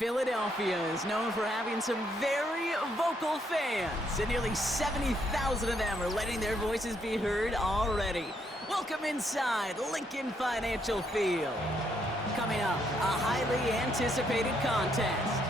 Philadelphia is known for having some very vocal fans, and nearly 70,000 of them are letting their voices be heard already. Welcome inside Lincoln Financial Field. Coming up, a highly anticipated contest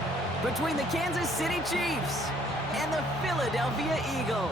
between the Kansas City Chiefs and the Philadelphia Eagles.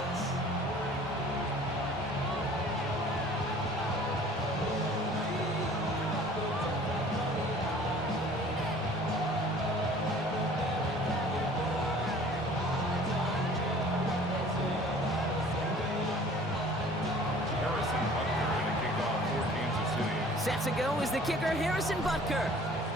Set to go is the kicker, Harrison Butker.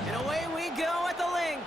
And away we go at the link.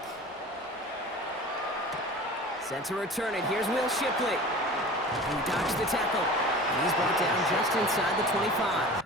Set to return it. Here's Will Shipley. He dodged the tackle. And he's brought down just inside the 25.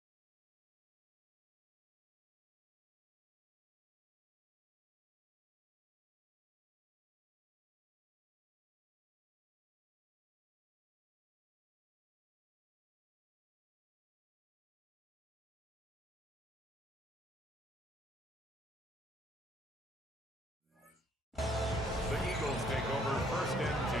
The Eagles take over first and 10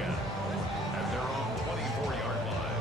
at their own 24-yard line.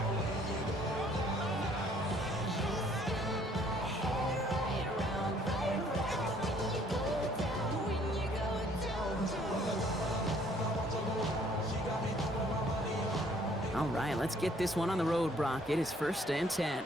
All right, let's get this one on the road, Brock. It is first and 10.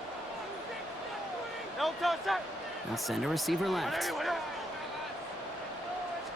They'll send a receiver left.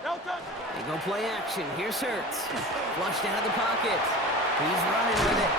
They go play action. Here's Hurts. Flushed out of the pocket. He's running with it.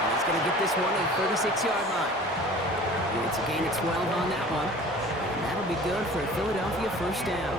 And he's going to get this one at the 36-yard line. And it's a gain of 12 on that one. And that'll be good for a Philadelphia first down.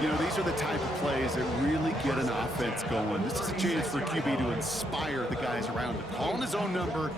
You know, these are the type of plays that really get an offense going. This is a chance for QB to inspire the guys around him. Calling his own number,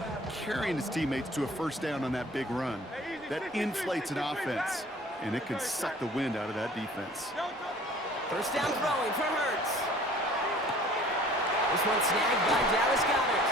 carrying his teammates to a first down on that big run. That inflates an offense, and it can suck the wind out of that defense. First down throwing for Hurts. This one snagged by Dallas Goedert.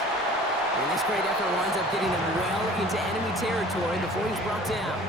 And this great effort winds up getting him well into enemy territory before he's brought down.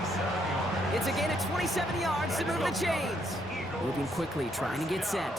It's a gain of 27 yards to move the chains. Moving quickly, trying to get set.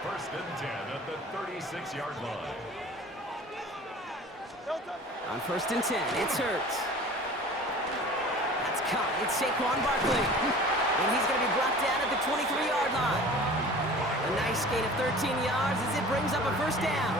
First and 10 at the 36-yard line. On first and 10, it's Hurts. That's caught. It's Saquon Barkley. And he's going to be brought down at the 23-yard line. A nice gain of 13 yards as it brings up a first down.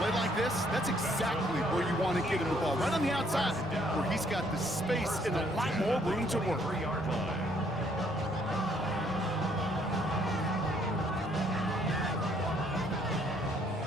Play like this, that's exactly where you want to get him the ball. Right on the outside, where he's got the space and a lot more room to work.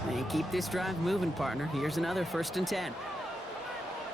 And keep this drive moving, partner. Here's another first and 10.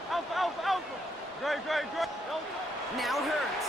Alpha. Great. Now Hurts.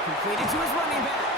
Completed to his running back.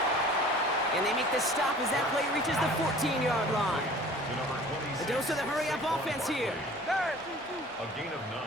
And they make the stop as that play reaches the 14-yard line. A dose of the hurry-up offense here. A gain of 9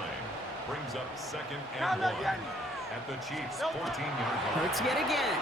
brings up second and 1 at the Chiefs' 14-yard line. Hurts yet again.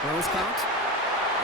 Throws caught.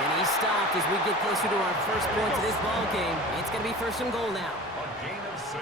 And he stopped as we get closer to our first point of this ball game. It's going to be first and goal now. A gain of 6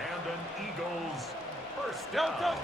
and an Eagles first down. They're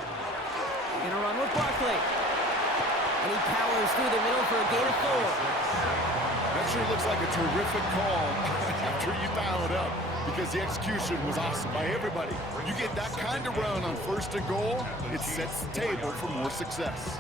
going to run with Barkley. And he powers through the middle for a gain of 4. That sure looks like a terrific call after you dial it up, because the execution was awesome by everybody. You get that kind of run on first and goal, it sets the table for more success.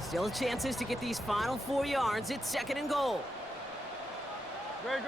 Still chances to get these final 4 yards. It's second and goal. Great.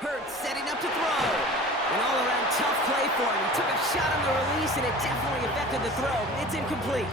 Hurts setting up to throw. An all-around tough play for him. He took a shot on the release, and it definitely affected the throw. It's incomplete.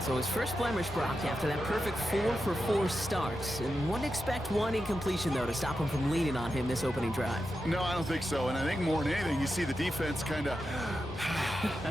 So his first blemish, Brock, after that perfect 4-for-4 start. And wouldn't expect one incompletion, though, to stop him from leaning on him this opening drive. No, I don't think so. And I think more than anything, you see the defense kind of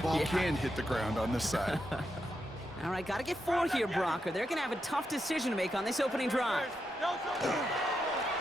ball can hit the ground on this side. All right, got to get 4 here, Brock, or they're going to have a tough decision to make on this opening drive.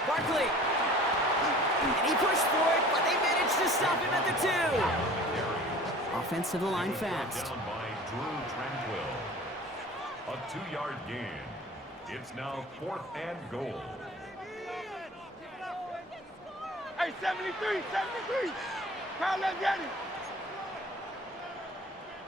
Barkley. And he pushed for it, but they managed to stop him at the 2. Offense to the line fast. Down by Drew Tranquil. A 2-yard gain. It's now 4th and goal. Hey, 73, 73. Kyle, let's get it.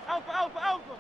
Alpha, alpha, alpha.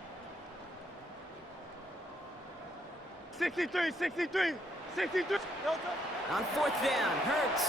63, 63, 63. On 4th down, Hurts.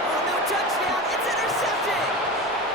Oh, no touchdown. It's intercepted.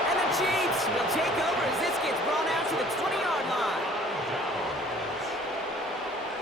And the Chiefs will take over as this gets brought out to the 20-yard line.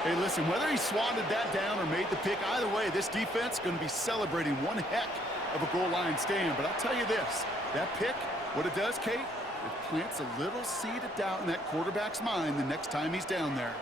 Hey, listen, whether he swatted that down or made the pick, either way, this defense is going to be celebrating one heck of a goal line stand. But I'll tell you this, that pick, what it does, Kate, it plants a little seed of doubt in that quarterback's mind the next time he's down there.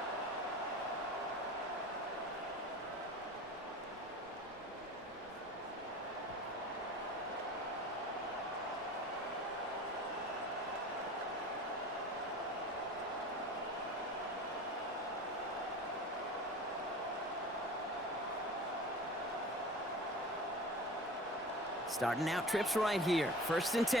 Starting out trips right here. 1st and 10.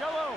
Yellow.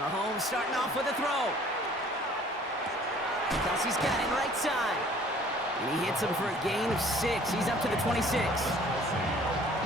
Mahomes starting off with a throw. Kelsey's got it right side. And he hits him for a gain of 6. He's up to the 26.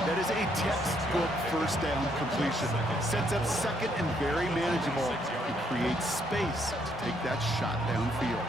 That is a textbook 1st down completion. Sets up 2nd and very manageable. It creates space to take that shot downfield.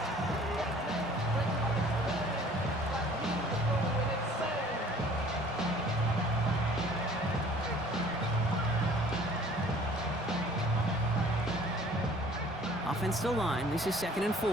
Offense to line. This is 2nd and 4.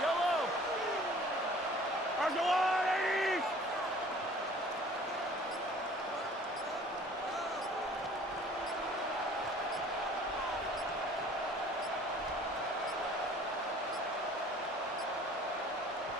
Yellow.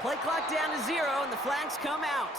Play clock down to 0, and the flags come out.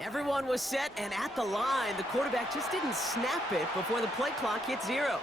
Everyone was set and at the line. The quarterback just didn't snap it before the play clock hit 0.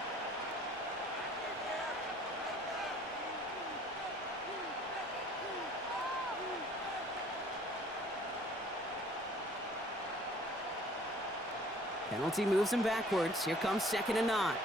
Penalty moves him backwards. Here comes 2nd and 9.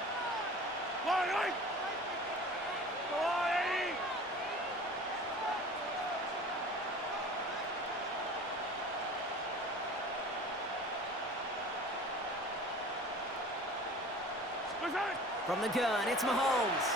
From the gun, it's Mahomes.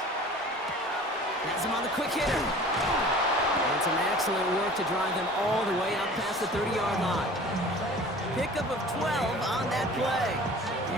Has him on the quick hitter. And some excellent work to drive him all the way up past the 30-yard line. Pickup of 12 on that play.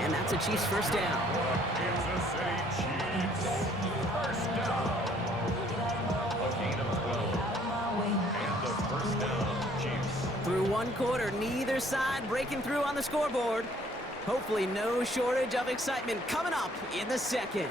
And that's a Chiefs 1st down. Kansas City Chiefs. 1st down. A gain of 12. And the 1st down, Chiefs. Through 1 quarter, neither side breaking through on the scoreboard. Hopefully no shortage of excitement coming up in the 2nd.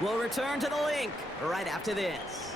We'll return to the link right after this.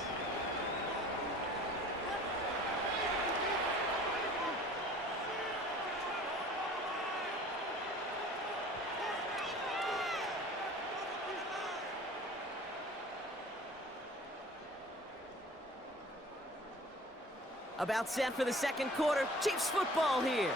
About set for the 2nd quarter. Chiefs football here.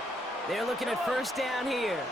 They're looking at 1st down here.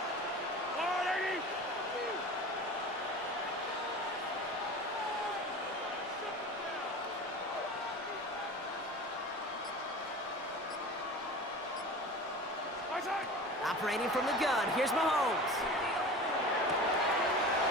Operating from the gun, here's Mahomes.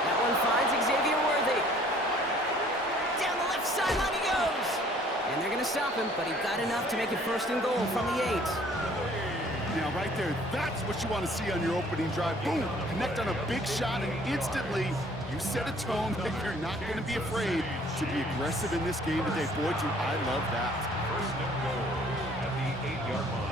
That one finds Xavier Worthy. Down the left sideline he goes. And they're going to stop him, but he got enough to make it 1st and goal from the 8. Now, right there, that's what you want to see on your opening drive. Boom, connect on a big shot, and instantly you set a tone that you're not going to be afraid to be aggressive in this game today. Boy, do I love that. 1st and goal at the 8-yard line.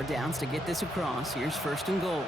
4 downs to get this across. Here's 1st and goal.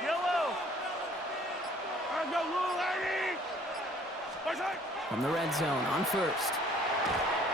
Yellow. Let's go, little lady. From the red zone on 1st.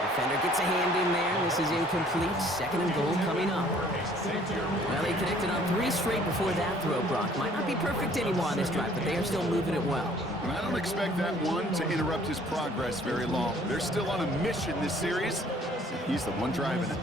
Defender gets a hand in there. This is incomplete. 2nd and goal coming up. Well, they connected on 3 straight before that throw, Brock. Might not be perfect anymore on this drive, but they are still moving it well. And I don't expect that one to interrupt his progress very long. They're still on a mission this series. He's the one driving it.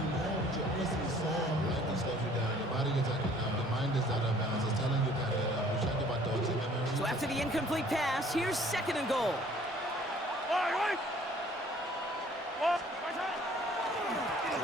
So after the incomplete pass, here's 2nd and goal.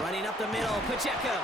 Running up the middle, Pacheco.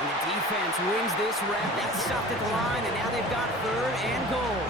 And the defense wins this rep. That's stopped at the line, and now they've got 3rd and goal.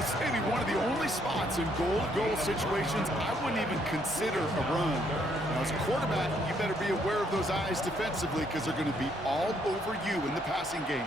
It's maybe one of the only spots in goal-to-goal situations I wouldn't even consider a run. Now, as a quarterback, you better be aware of those eyes defensively because they're going to be all over you in the passing game.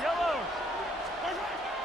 Yellow.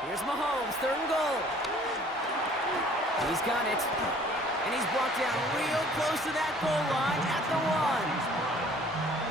Here's Mahomes, 3rd and goal. He's got it. And he's brought down real close to that goal line at the 1.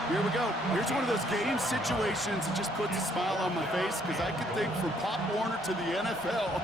Here we go. Here's one of those game situations that just puts a smile on my face because I could think from Pop Warner to the NFL,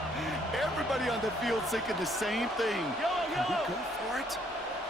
everybody on the field thinking the same thing. Can we go for it?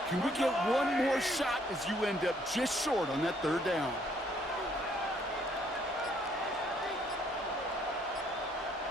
Can we get one more shot as you end up just short on that 3rd down?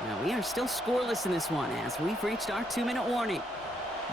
Now, we are still scoreless in this one as we've reached our 2-minute warning.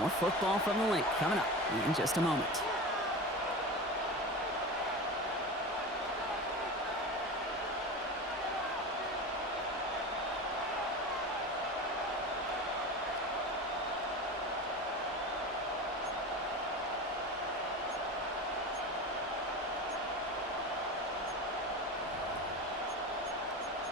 More football from the link coming up in just a moment.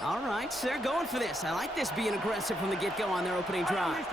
All right, so they're going for this. I like this being aggressive from the get-go on their opening drive.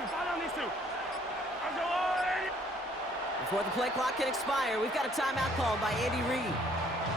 Before the play clock can expire, we've got a timeout called by Andy Reid.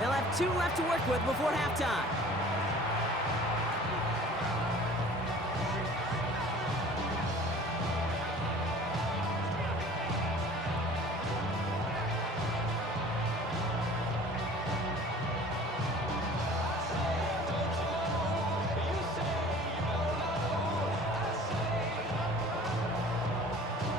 They'll have 2 left to work with before halftime.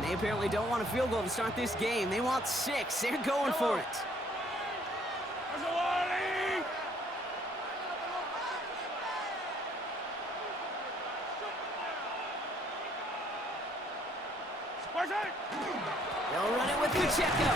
They apparently don't want a field goal to start this game. They want 6. They're going for it. They'll run it with Pacheco.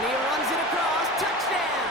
And he runs it across. Touchdown!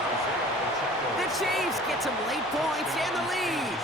The Chiefs get some late points and the lead.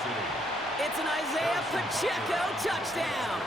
It's an Isaiah Pacheco touchdown.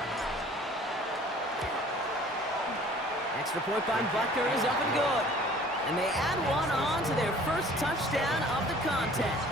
Extra point by Butker is up and good. And they add one on to their first touchdown of the contest.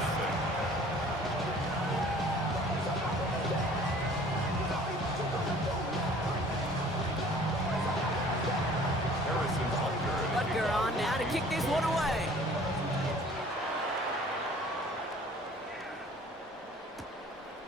Butker on now to kick this one away.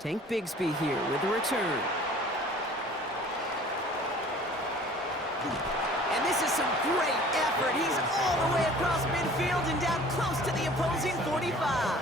Tank Bigsby here with the return. And this is some great effort. He's all the way across midfield and down close to the opposing 45.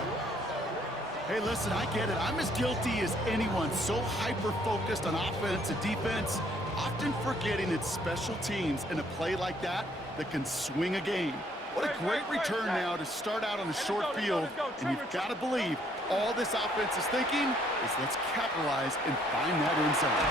Hey, listen, I get it. I'm as guilty as anyone. So hyper-focused on offense and defense, often forgetting it's special teams in a play like that that can swing a game. What a great return now to start out on the short field. And you've got to believe all this offense is thinking is let's capitalize and find that end zone.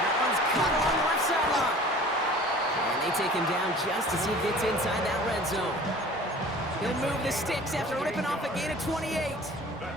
That one's cut along the left sideline. And they take him down just as he gets inside that red zone. He'll move the sticks after ripping off a gain of 28.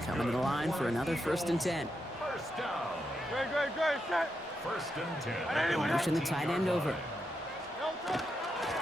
Coming to the line for another 1st and 10. First down. Great, set. 1st and 10. They'll motion the tight end over.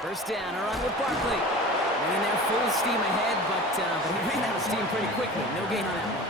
First down, a run with Barkley. Running there full steam ahead, but he ran out of steam pretty quickly. No gain on that one.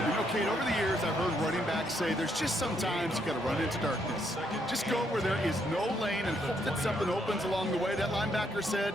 You know, Kate, over the years, I've heard running backs say there's just sometimes you got to run into darkness. Just go where there is no lane and hope that something opens along the way. That linebacker said,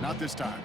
not this time.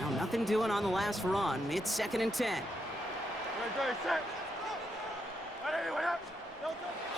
Now, nothing doing on the last run. It's 2nd and 10. Great, set.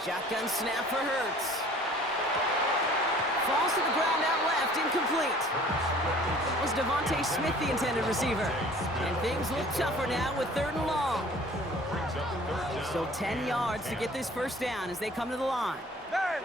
Shotgun snap for Hurts. Falls to the ground out left, incomplete. Was Devontae Smith the intended receiver? And things look tougher now with 3rd and long. Still 10 yards to get this first down as they come to the line. Hey!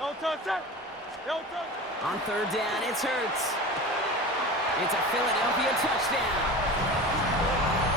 Don't touch it! Don't touch it! On 3rd down, it's Hurts. It's a Philadelphia touchdown.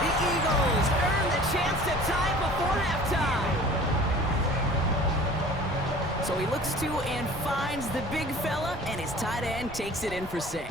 The Eagles earn the chance to tie before halftime. So he looks to and finds the big fella, and his tight end takes it in for 6.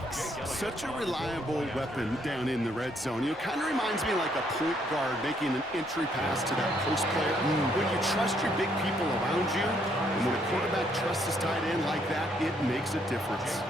Such a reliable weapon down in the red zone. You know, kind of reminds me like a point guard making an entry pass to that post player. When you trust your big people around you, and when a quarterback trusts his tight end like that, it makes a difference.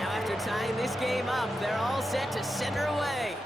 Now after tying this game up, they're all set to center away.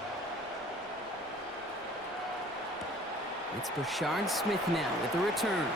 It's Brashard Smith now with the return.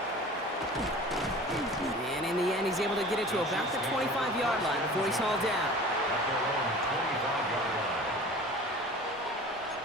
And in the end, he's able to get it to about the 25-yard line before he's hauled down.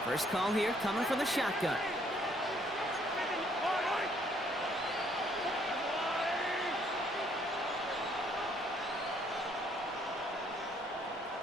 First call here coming from the shotgun.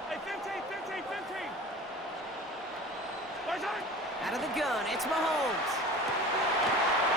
Hey, 15. Out of the gun, it's Mahomes.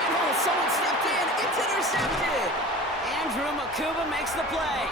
And oh, someone stepped in. It's intercepted. Andrew Makuba makes the play.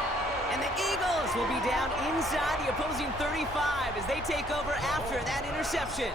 And the Eagles will be down inside the opposing 35 as they take over after that interception.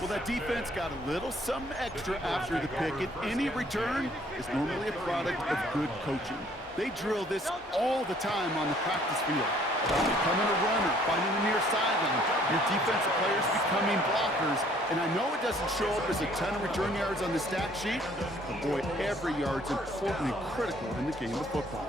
Well, that defense got a little something extra after the pick, and any return is normally a product of good coaching. They drill this all the time on the practice field. About becoming a runner, finding the near sideline, your defensive players becoming blockers. And I know it doesn't show up as a ton of return yards on the stat sheet, but boy, every yard's important and critical in the game of football.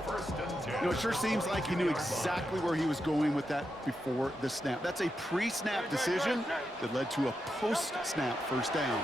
You know, it sure seems like he knew exactly where he was going with that before the snap. That's a pre-snap decision that led to a post-snap first down.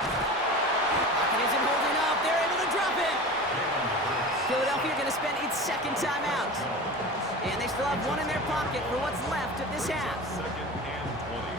Pocket isn't holding up. They're able to drop it. Philadelphia going to spend its 2nd timeout. And they still have one in their pocket for what's left of this half. 2nd and 20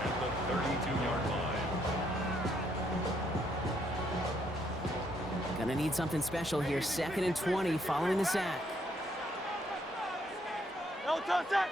at the 32-yard line. Gonna need something special here. 2nd and 20 following the sack. Don't touch it!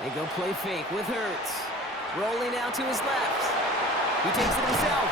They go play fake with Hurts. Rolling out to his left. He takes it himself.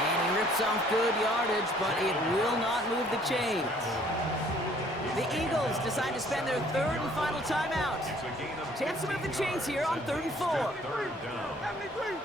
And he rips off good yardage, but it will not move the chains. The Eagles decide to spend their 3rd and final timeout. Chance to move the chains here on 3rd and 4. 3rd down. 73!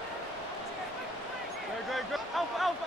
Great. Alpha!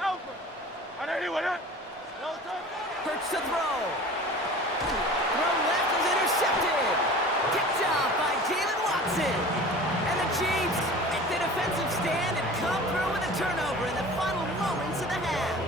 I know you want it! Don't touch it! Hurts to throw. Throw left is intercepted. Picked off by Jalen Watson. And the Chiefs make the defensive stand and come through with a turnover in the final moments of the half.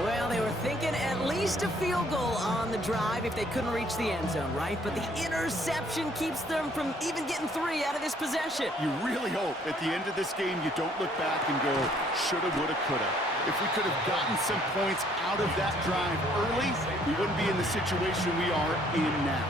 Well, they were thinking at least a field goal on the drive if they couldn't reach the end zone, right? But the interception keeps them from even getting 3 out of this possession. You really hope at the end of this game you don't look back and go, shoulda, woulda, coulda. If we could have gotten some points out of that drive early, we wouldn't be in the situation we are in now.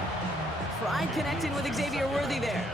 Tried connecting with Xavier Worthy there.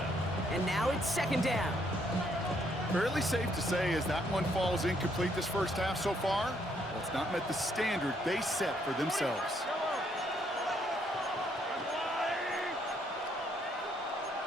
And now it's 2nd down. Fairly safe to say as that one falls incomplete this first half so far, well, it's not met the standard they set for themselves.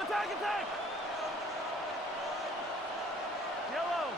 Attack! Yellow!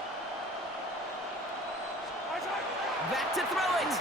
Back to throw it.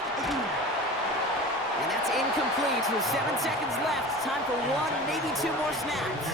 And that's incomplete with 7 seconds left. Time for 1, maybe 2 more snaps.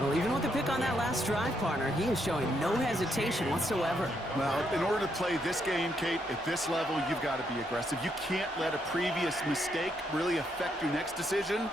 Well, even with the pick on that last drive, partner, he is showing no hesitation whatsoever. Well, in order to play this game, Kate, at this level, you've got to be aggressive. You can't let a previous mistake really affect your next decision.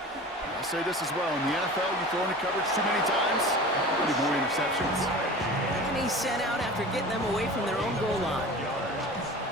I'll say this as well. In the NFL, you throw into coverage too many times, you need more interceptions. And he's sent out after getting them away from their own goal line.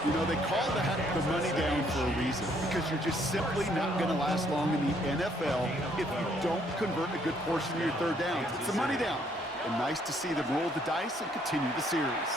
You know, they call that the money down for a reason, because you're just simply not going to last long in the NFL if you don't convert a good portion of your 3rd downs. It's the money down. And nice to see them roll the dice and continue the series.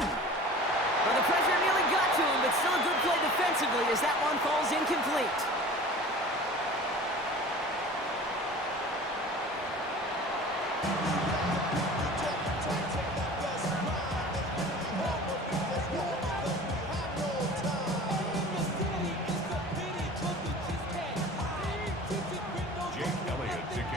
Well, the pressure nearly got to him, but still a good play defensively as that one falls incomplete.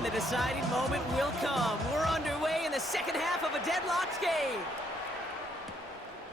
when the deciding moment will come. We're underway in the second half of a deadlocked game.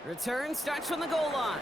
Return starts from the goal line.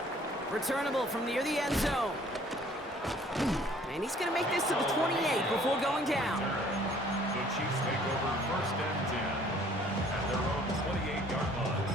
Returnable from near the end zone. And he's going to make this to the 28 before going down. The Chiefs take over first and 10 at their own 28-yard line.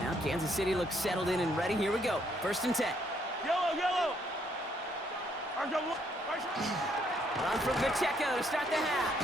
Now Kansas City looks settled in and ready. Here we go. First and 10. Yellow. On from Pacheco to start the half.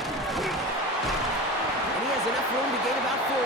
And he has enough room to gain about 4.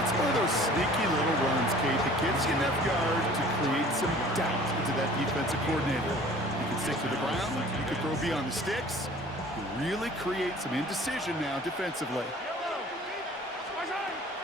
That's one of those sneaky little runs, Kate, that gives you enough yards to create some doubt into that defensive coordinator. You can stick to the ground, you can throw beyond the sticks, you really create some indecision now defensively.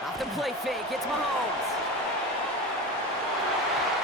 Off the play fake, it's Mahomes.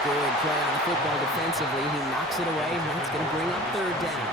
Good play on the football defensively. He knocks it away, and that's going to bring up third down.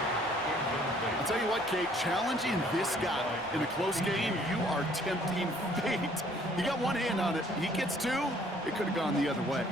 I'll tell you what, Kate, challenging this guy in a close game, you are tempting fate. He got one hand on it. He gets two, it could have gone the other way.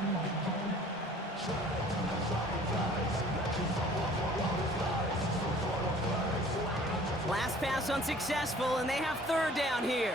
Last pass unsuccessful, and they have third down here.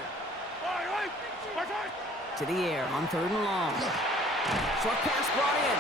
To the air on third and long. Short pass brought in.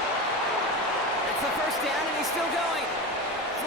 That's the first down, and he's still going.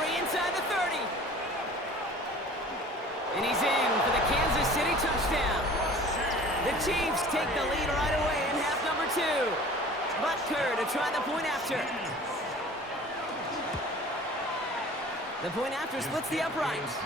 3 inside the 30. And he's in for the Kansas City touchdown. The Chiefs take the lead right away in half number 2. Butker to try the point after. The point after splits the uprights.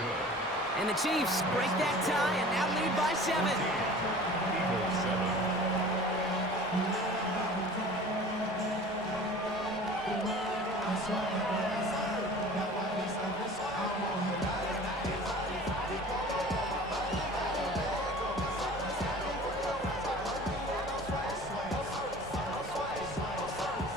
And the Chiefs break that tie and now lead by 7. Eagles 7.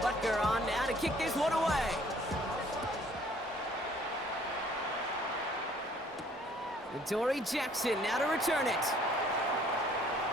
Butker on now to kick this one away. Dory Jackson now to return it.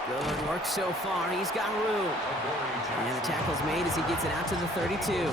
Good work so far. He's got room. And the tackle's made as he gets it out to the 32. Take over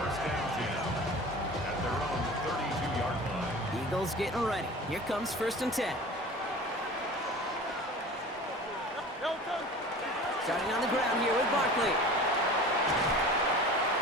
first and 10 at their own 32-yard line. Eagles getting ready. Here comes first and 10. Starting on the ground here with Barkley.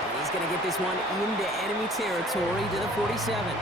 And he's going to get this one into enemy territory to the 47.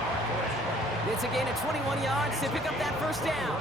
It's a gain of 21 yards to pick up that first down.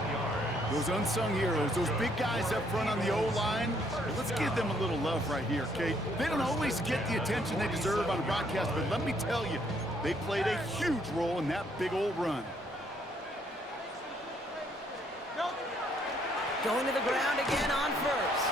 Those unsung heroes, those big guys up front on the O-line, let's give them a little love right here, Kate. They don't always get the attention they deserve on broadcast, but let me tell you, they played a huge role in that big old run. Going to the ground again on first.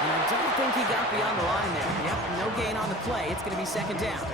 And I don't think he got beyond the line there. Yep, no gain on the play. It's going to be second down.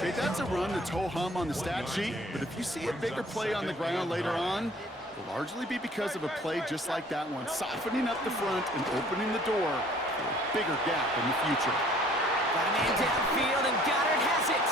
Hey, that's a run that's ho-hum on the stat sheet, but if you see a bigger play on the ground later on, it'll largely be because of a play just like that one, softening up the front and opening the door for a bigger gap in the future. Got a man downfield, and Goddard has it.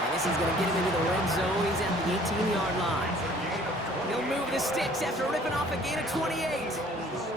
And this is going to get him into the red zone. He's at the 18-yard line. He'll move the sticks after ripping off a gain of 28.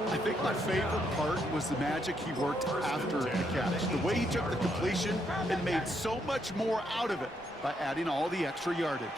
I think my favorite part was the magic he worked after the catch. The way he took the completion and made so much more out of it by adding all the extra yardage.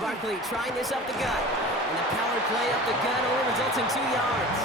Barkley trying this up the gut. And the power play up the gut only results in 2 yards.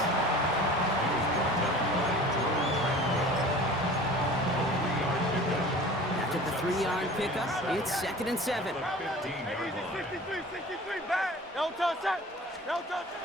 After the 3-yard pickup, it's second and 7.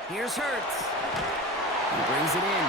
Here's Hurts. He brings it in.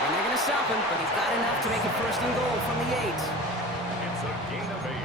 And they're going to stop him, but he's got enough to make it first and goal from the 8. It's a gain of 8.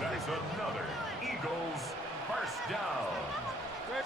That's another Eagles first down.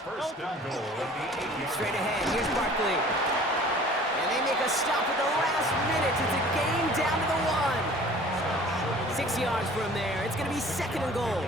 First and goal at the 8. Straight ahead, here's Barkley. And they make a stop at the last minute. It's a gain down to the 1. 6 yards from there. It's going to be second and goal.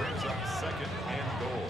Brings up second and goal.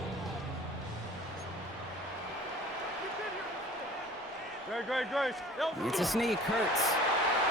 It's a sneak, Hurts.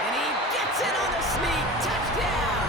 And he gets it on the sneak. Touchdown!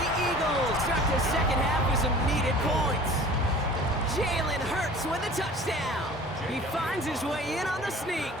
The Eagles start the second half with some needed points. Jalen Hurts with the touchdown. He finds his way in on the sneak.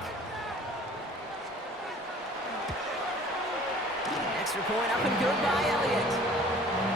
Extra point up and good by Elliott.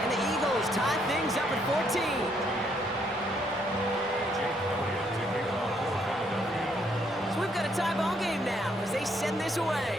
And the Eagles tie things up at 14. So we've got a tie ball game now as they send this away.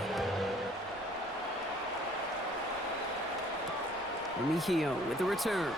Mejio with the return.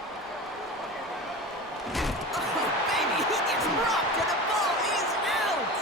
Oh, baby, he gets rocked and the ball is out.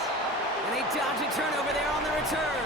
And they dodge a turnover there on the return.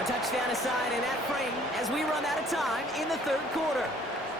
A touchdown aside in that frame as we run out of time in the third quarter.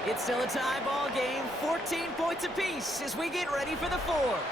It's still a tie ball game, 14 points apiece as we get ready for the fourth.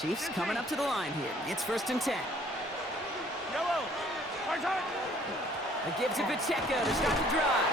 Chiefs coming up to the line here. It's 1st and 10. Yellow. A give to Pacheco to start the drive.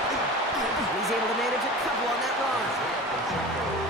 He's able to manage a couple on that run.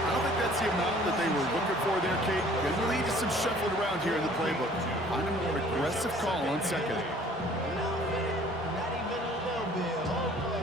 I don't think that's the amount that they were looking for there, Kate. Going to lead to some shuffling around here in the playbook. Find a more aggressive call on second.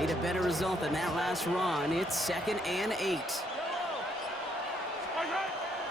Need a better result than that last run. It's 2nd and 8.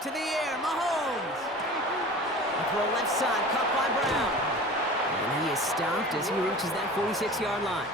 To the air, Mahomes. A throw left side, caught by Brown. And he is stopped as he reaches that 46-yard line.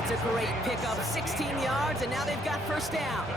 It's a great pickup, 16 yards, and now they've got first down.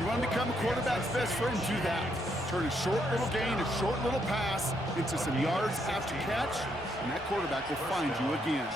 You want to become a quarterback's best friend, do that. Turn a short little gain, a short little pass into some yards after catch, and that quarterback will find you again.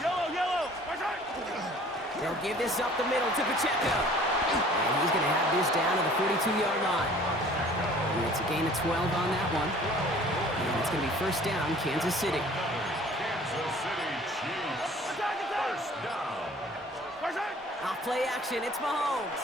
Yellow. They'll give this up the middle to Pacheco. And he's going to have this down to the 42-yard line. And it's a gain of 12 on that one. And it's going to be first down, Kansas City. Off play action, it's Mahomes.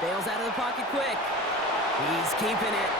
Bails out of the pocket quick. He's keeping it.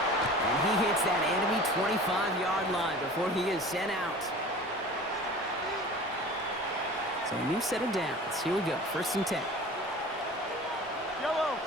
And he hits that enemy 25-yard line before he is sent out. So a new set of downs. Here we go, 1st and 10. Yellow.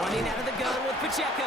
Running out of the gun with Pacheco.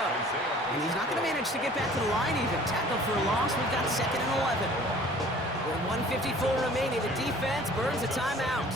And he's not going to manage to get back to the line even. Tackled for a loss. We've got 2nd and 11. With 1:54 remaining, the defense burns a timeout.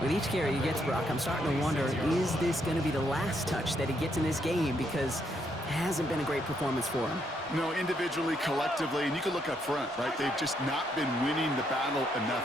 With each carry he gets, Brock, I'm starting to wonder, is this going to be the last touch that he gets in this game? Because it hasn't been a great performance for him. No, individually, collectively, and you can look up front, right? They've just not been winning the battle enough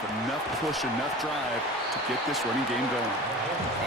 push, enough drive to get this running game going.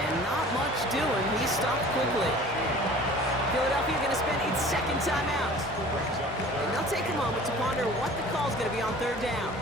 And not much doing. He stopped quickly. Philadelphia going to spend its 2nd timeout. And they'll take a moment to ponder what the call is going to be on 3rd down.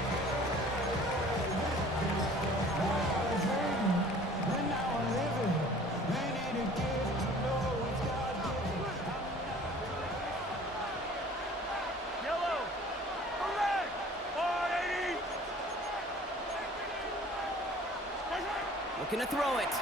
Looking to throw it.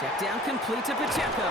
Check down complete to Pacheco.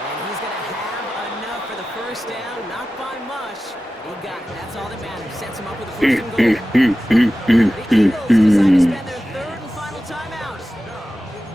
And he's going to have enough for the first down. Not by much. He got it. That's all that matters. Sets him up with a 1st and goal. The Eagles decide to spend their 3rd and final timeout.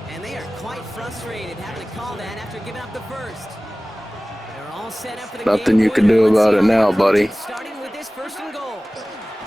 And they are quite frustrated having to call that after giving up the first. They're all set up for the Nothing game. you can do about it now, buddy. Starting with this 1st and goal.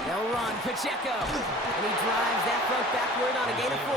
They'll run Pacheco. And he drives that front backward on a gain of 4.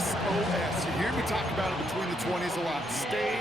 SOS. You hear me talk about it between the 20s a lot. Stay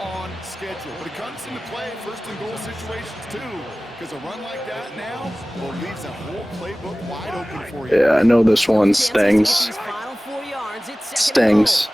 on schedule. But it comes into play 1st and goal situations too. Because a run like that now, well, leaves that whole playbook wide open for you. Yeah, I know this one stings. Final 4 yards. It's 2nd Stings.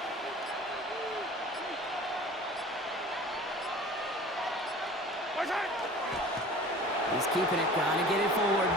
He's keeping it, trying to get it forward.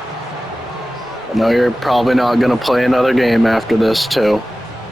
I know you're probably not going to play another game after this, too.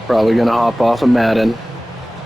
Probably going to hop off of Madden.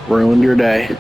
Ruined your day.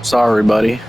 Sorry, buddy.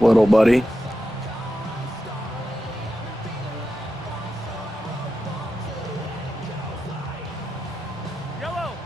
Little buddy.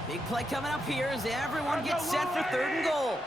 Big play coming up here as everyone gets set for 3rd and goal.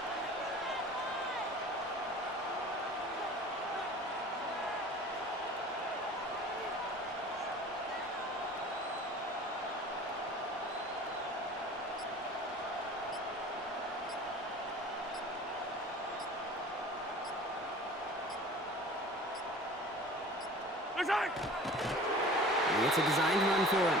It's a designed run for him.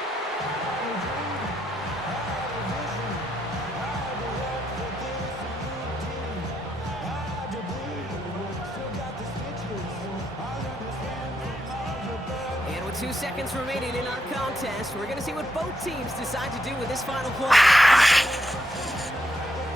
And with 2 seconds remaining in our contest, we're going to see what both teams decide to do with this final play.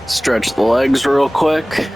Stretch the legs real quick.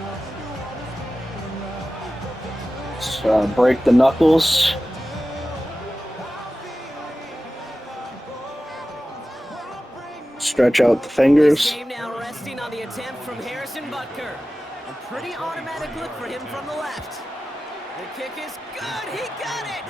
Break the knuckles. Stretch out the This fingers. game now resting on the attempt from Harrison Butker. A pretty automatic look for him from the left. The kick is good. He got it.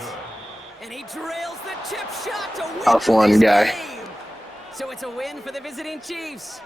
And he drills the chip shot to win Tough one, this guy. game. So it's a win for the visiting Chiefs.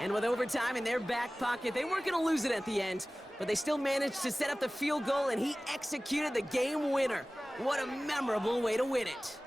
And with overtime in their back pocket, they weren't going to lose it at the end, but they still managed to set up the field goal, and he executed the game winner. What a memorable way to win it.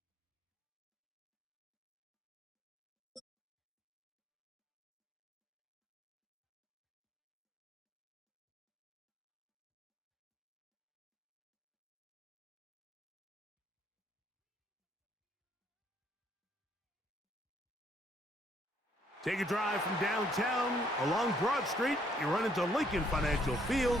Take a drive from downtown along Broad Street. You run into Lincoln Financial Field,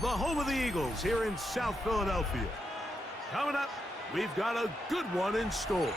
the home of the Eagles here in South Philadelphia. Coming up, we've got a good one in store.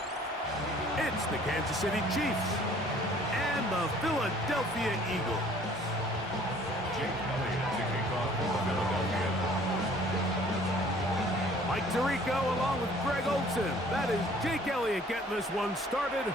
It's the Kansas City Chiefs and the Philadelphia Eagles. Jake Elliott to kick off for Philadelphia. Mike Tirico along with Greg Olson. That is Jake Elliott getting this one started.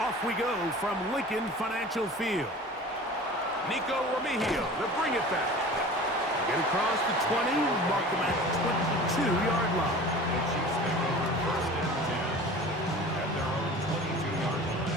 Off we go from Lincoln Financial Field. Nico Remigio to bring it back. Get across the 20, mark them at the 22-yard line. The Chiefs take over first and 10 at their own 22-yard line.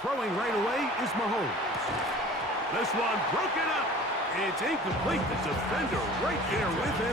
Throwing right away is Mahomes. This one broken up. It's incomplete. The defender right there with him.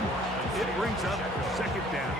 It brings up second down.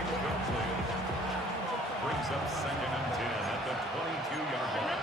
Brings up second and 10 at the 22-yard line.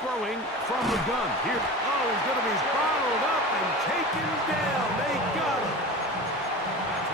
Throwing from the gun. Here. Oh, he's going to be bottled up and taken down. They got him.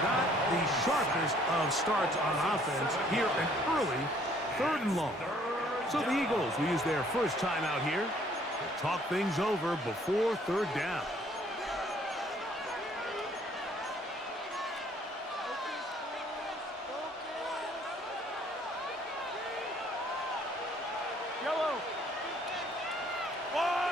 Not the sharpest of starts on offense here an early 3rd and long. So the Eagles will use their first time out here to talk things over before 3rd down. Yellow.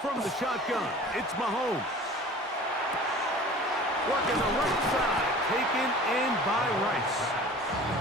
From the shotgun, it's Mahomes. Working the right side, taken in by Rice.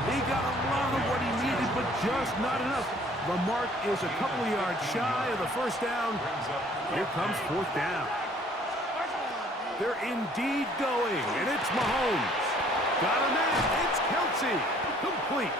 He got a lot of what he needed, but just not enough. The mark is a couple of yards shy of the first down. Here comes 4th down. They're indeed going, and it's Mahomes. Got a man, it's Kelsey. Complete.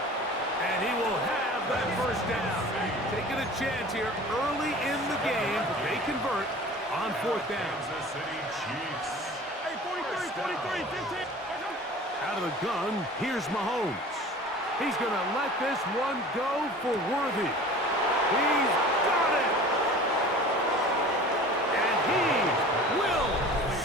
And he will have that first down. Taking a chance here early in the game, but they convert on 4th down. Kansas City Chiefs. 43, 15. Out of the gun, here's Mahomes. He's going to let this one go for Worthy. He's got it! And he will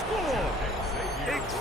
score!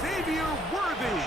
Xavier Worthy!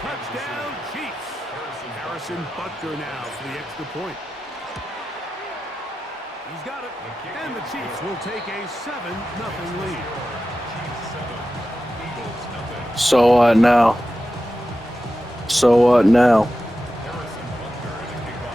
Touchdown, Chiefs! Harrison Butker now for the extra point. He's got it. And the Chiefs will take a 7-0 lead. So what now? So what now?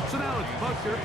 So now it's Butker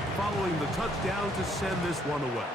touchdown to send this one away.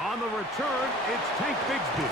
On the return, it's Tank Bigsby.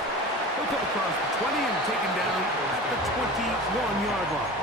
He'll come across the 20 and taken down at the 21-yard line.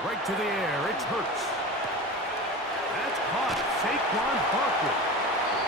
Right to the air, it's Hurts. That's caught, Saquon Barkley.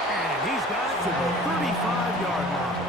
And he's got it to the 35-yard line.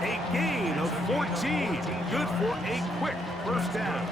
A gain of 14. Good for a quick first down.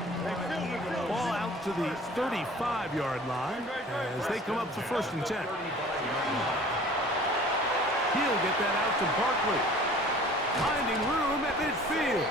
Ball out to the 35-yard line as they come up for 1st and 10. He'll get that out to Barkley. Finding room at midfield.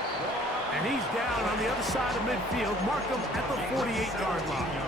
And he's down on the other side of midfield. Mark him at the 48-yard line.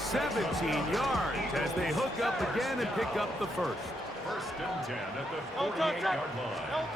17 yards as they hook up again and pick up the first. 1st and 10 at the 48-yard line.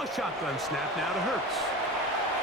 A shotgun snap now to Hurts.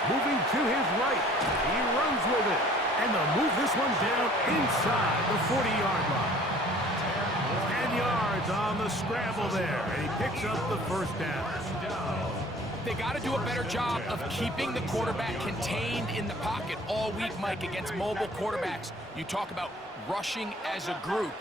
Moving to his right. He runs with it. And they'll move this one down inside the 40-yard line. 10 yards on the scramble there. And he picks up the first down. They got to do a better job of keeping the quarterback contained in the pocket all week, Mike, against mobile quarterbacks. You talk about rushing as a group.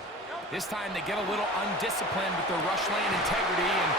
This time they get a little undisciplined with their rush lane integrity, and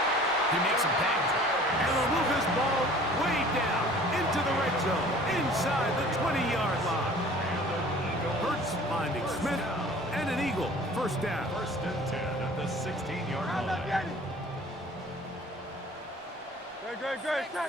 he makes them pay. And they'll move this ball way down into the red zone, inside the 20-yard line. Hurts finding Smith, and an Eagle. First down. 1st and 10 at the 16-yard line. Good. In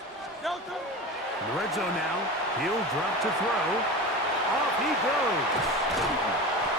the red zone now, he'll drop to throw. Off he goes.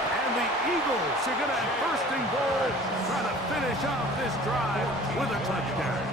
And the Eagles are going to have 1st and goal, trying to finish off this drive with a touchdown.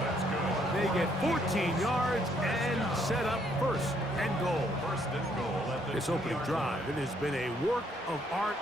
That's good. They get 14 yards and set up 1st and goal. 1st and goal at the This opening 2-yard drive, it line. has been a work of art.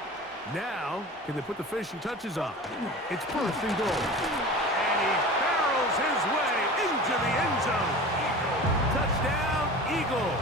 Now, can they put the finishing touches on? It's 1st and goal. And he barrels his way into the end zone. Touchdown, Eagles.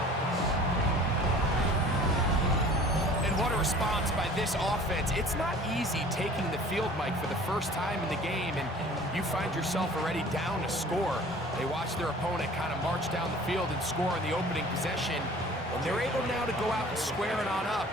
And what a response by this offense. It's not easy taking the field, Mike, for the first time in the game, and you find yourself already down a score. They watch their opponent kind of march down the field and score in the opening possession. And they're able now to go out and square it on up.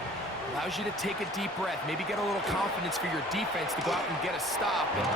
Allows you to take a deep breath, maybe get a little confidence for your defense to go out and get a stop. And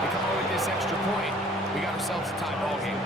they come away with this extra point. We got ourselves a tie ball game.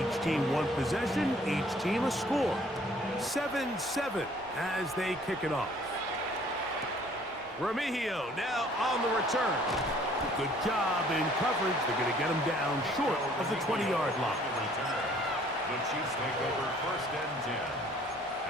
Each team one possession, each team a score. 7-7 as they kick it off. Remigio now on the return. Good job in coverage. They're going to get him down short of the 20-yard line. The Chiefs take over 1st and 10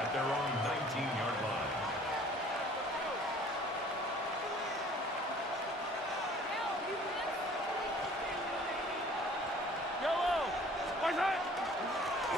at their own 19-yard line.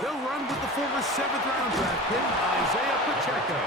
They'll run with the former 7th-round draft pick, Isaiah Pacheco.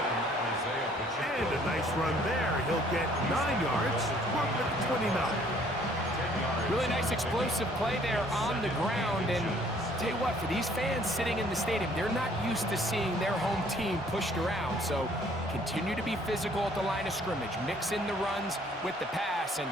And a nice run there. He'll get 9 yards, marked at the 29. Really nice explosive play there on the ground. And tell you what, for these fans sitting in the stadium, they're not used to seeing their home team pushed around. So continue to be physical at the line of scrimmage. Mix in the runs with the pass. And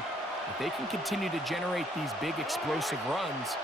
if they can continue to generate these big explosive runs,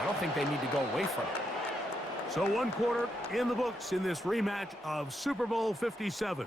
I don't think they need to go away from it. So 1 quarter in the books in this rematch of Super Bowl 57.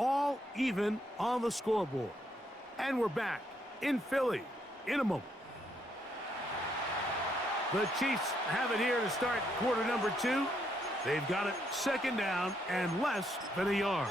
All even on the scoreboard. And we're back in Philly in a moment. The Chiefs have it here to start quarter number 2. They've got it 2nd down and less than a yard.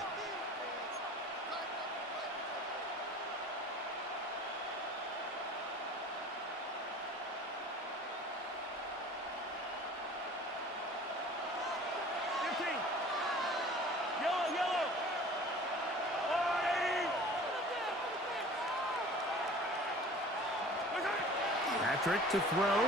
Patrick to throw.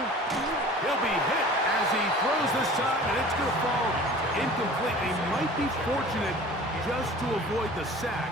He'll be hit as he throws this time, and it's going to fall incomplete. He might be fortunate just to avoid the sack,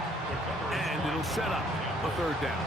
and it'll set up a 3rd down.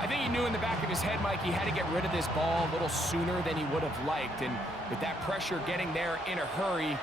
I think he knew in the back of his head, Mike, he had to get rid of this ball a little sooner than he would have liked. And with that pressure getting there in a hurry,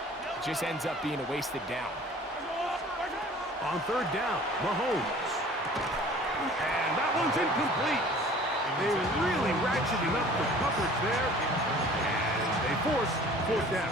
just ends up being a wasted down. On third down, Mahomes. And that one's incomplete. They really ratcheted up the coverage there. And they force fourth down.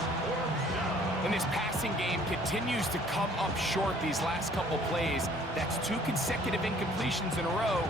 And this passing game continues to come up short these last couple plays. That's 2 consecutive incompletions in a row.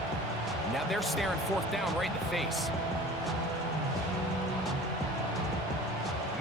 Now they're staring fourth down right in the face.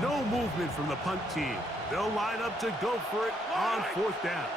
No movement from the punt team. They'll line up to go for it on fourth down.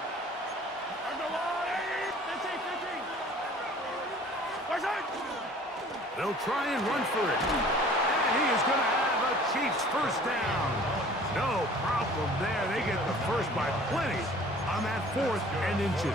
They'll try and run for it. And he is going to have a Chiefs first down. No problem there. They get the first by plenty on that 4th and inches.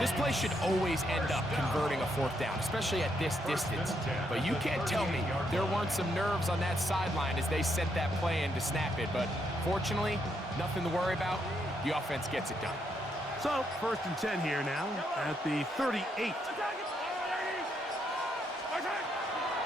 This play should always end up converting a fourth down, especially at this distance. But you can't tell me there weren't some nerves on that sideline as they sent that play in to snap it. But fortunately, nothing to worry about. The offense gets it done. So, 1st and 10 here now at the 38.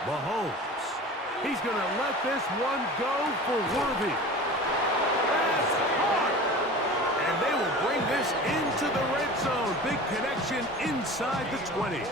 Mahomes. He's going to let this one go for Worthy. That's caught. And they will bring this into the red zone. Big connection inside the 20.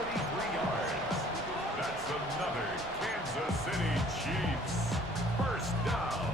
That's another Kansas City Chiefs first down.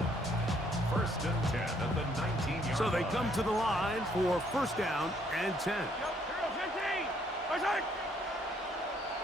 1st and 10 at the 19-yard So they line. come to the line for first down and 10.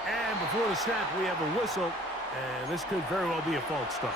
And before the snap, we have a whistle. And this could very well be a false start.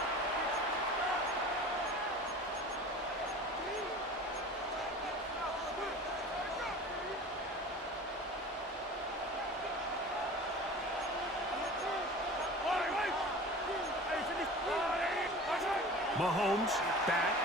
Mahomes back.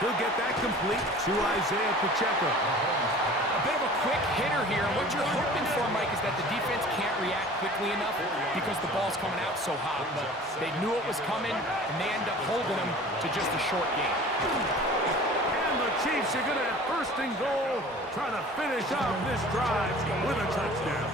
He'll get that complete to Isaiah Pacheco. A bit of a quick hitter here. What you're hoping for, Mike, is that the defense can't react quickly enough because the ball's coming out so hot. But they knew it was coming, and they end up holding them to just a short game. And the Chiefs are going to have 1st and goal, trying to finish off this drive with a touchdown.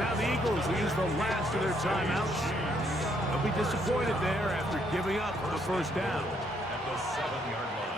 Now the Eagles will use the last of their timeouts. They'll be disappointed there after giving up the first down. At the 7-yard line.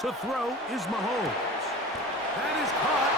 To throw is Mahomes. That is caught,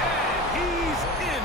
and he's in.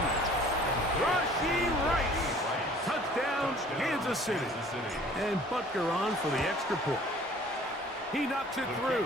Rashee Rice. Touchdown, Kansas City. And Butker on for the extra point. He knocks it through,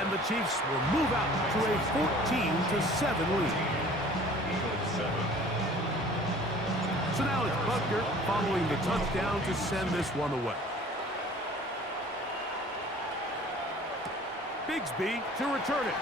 and the Chiefs will move out to a 14-7 lead. So now it's Butker following the touchdown to send this one away. Bigsby to return it.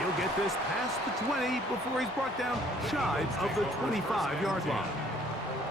He'll get this past the 20 before he's brought down shy of the 25-yard line.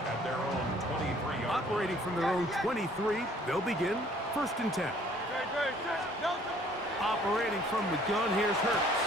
At their own 23-yard Operating from their own 23, they'll begin 1st and 10. Operating from the gun, here's Hurts.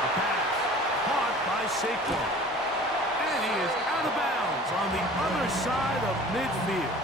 A pass caught by Saquon. And he is out of bounds on the other side of midfield.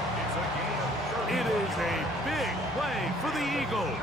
It is a big play for the Eagles.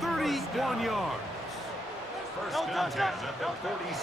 31 yards.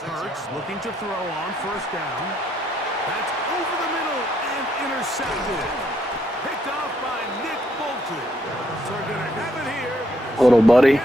Hurts looking to throw on first down. That's over the middle and intercepted. Picked off by Nick Bolton. So we're going to have it here. Little buddy.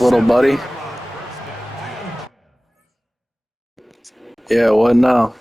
Little buddy. Yeah, what now?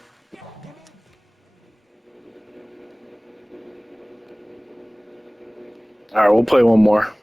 All right, we'll play one more.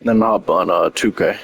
Then hop on 2K.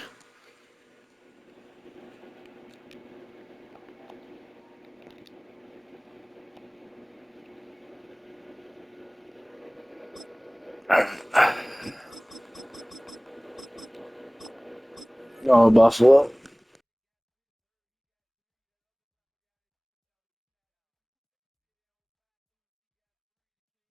Oh, Buffalo.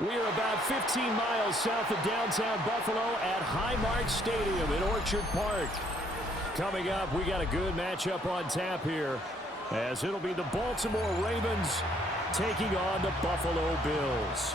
We are about 15 miles south of downtown Buffalo at Highmark Stadium in Orchard Park. Coming up, we got a good matchup on tap here. as it'll be the Baltimore Ravens taking on the Buffalo Bills.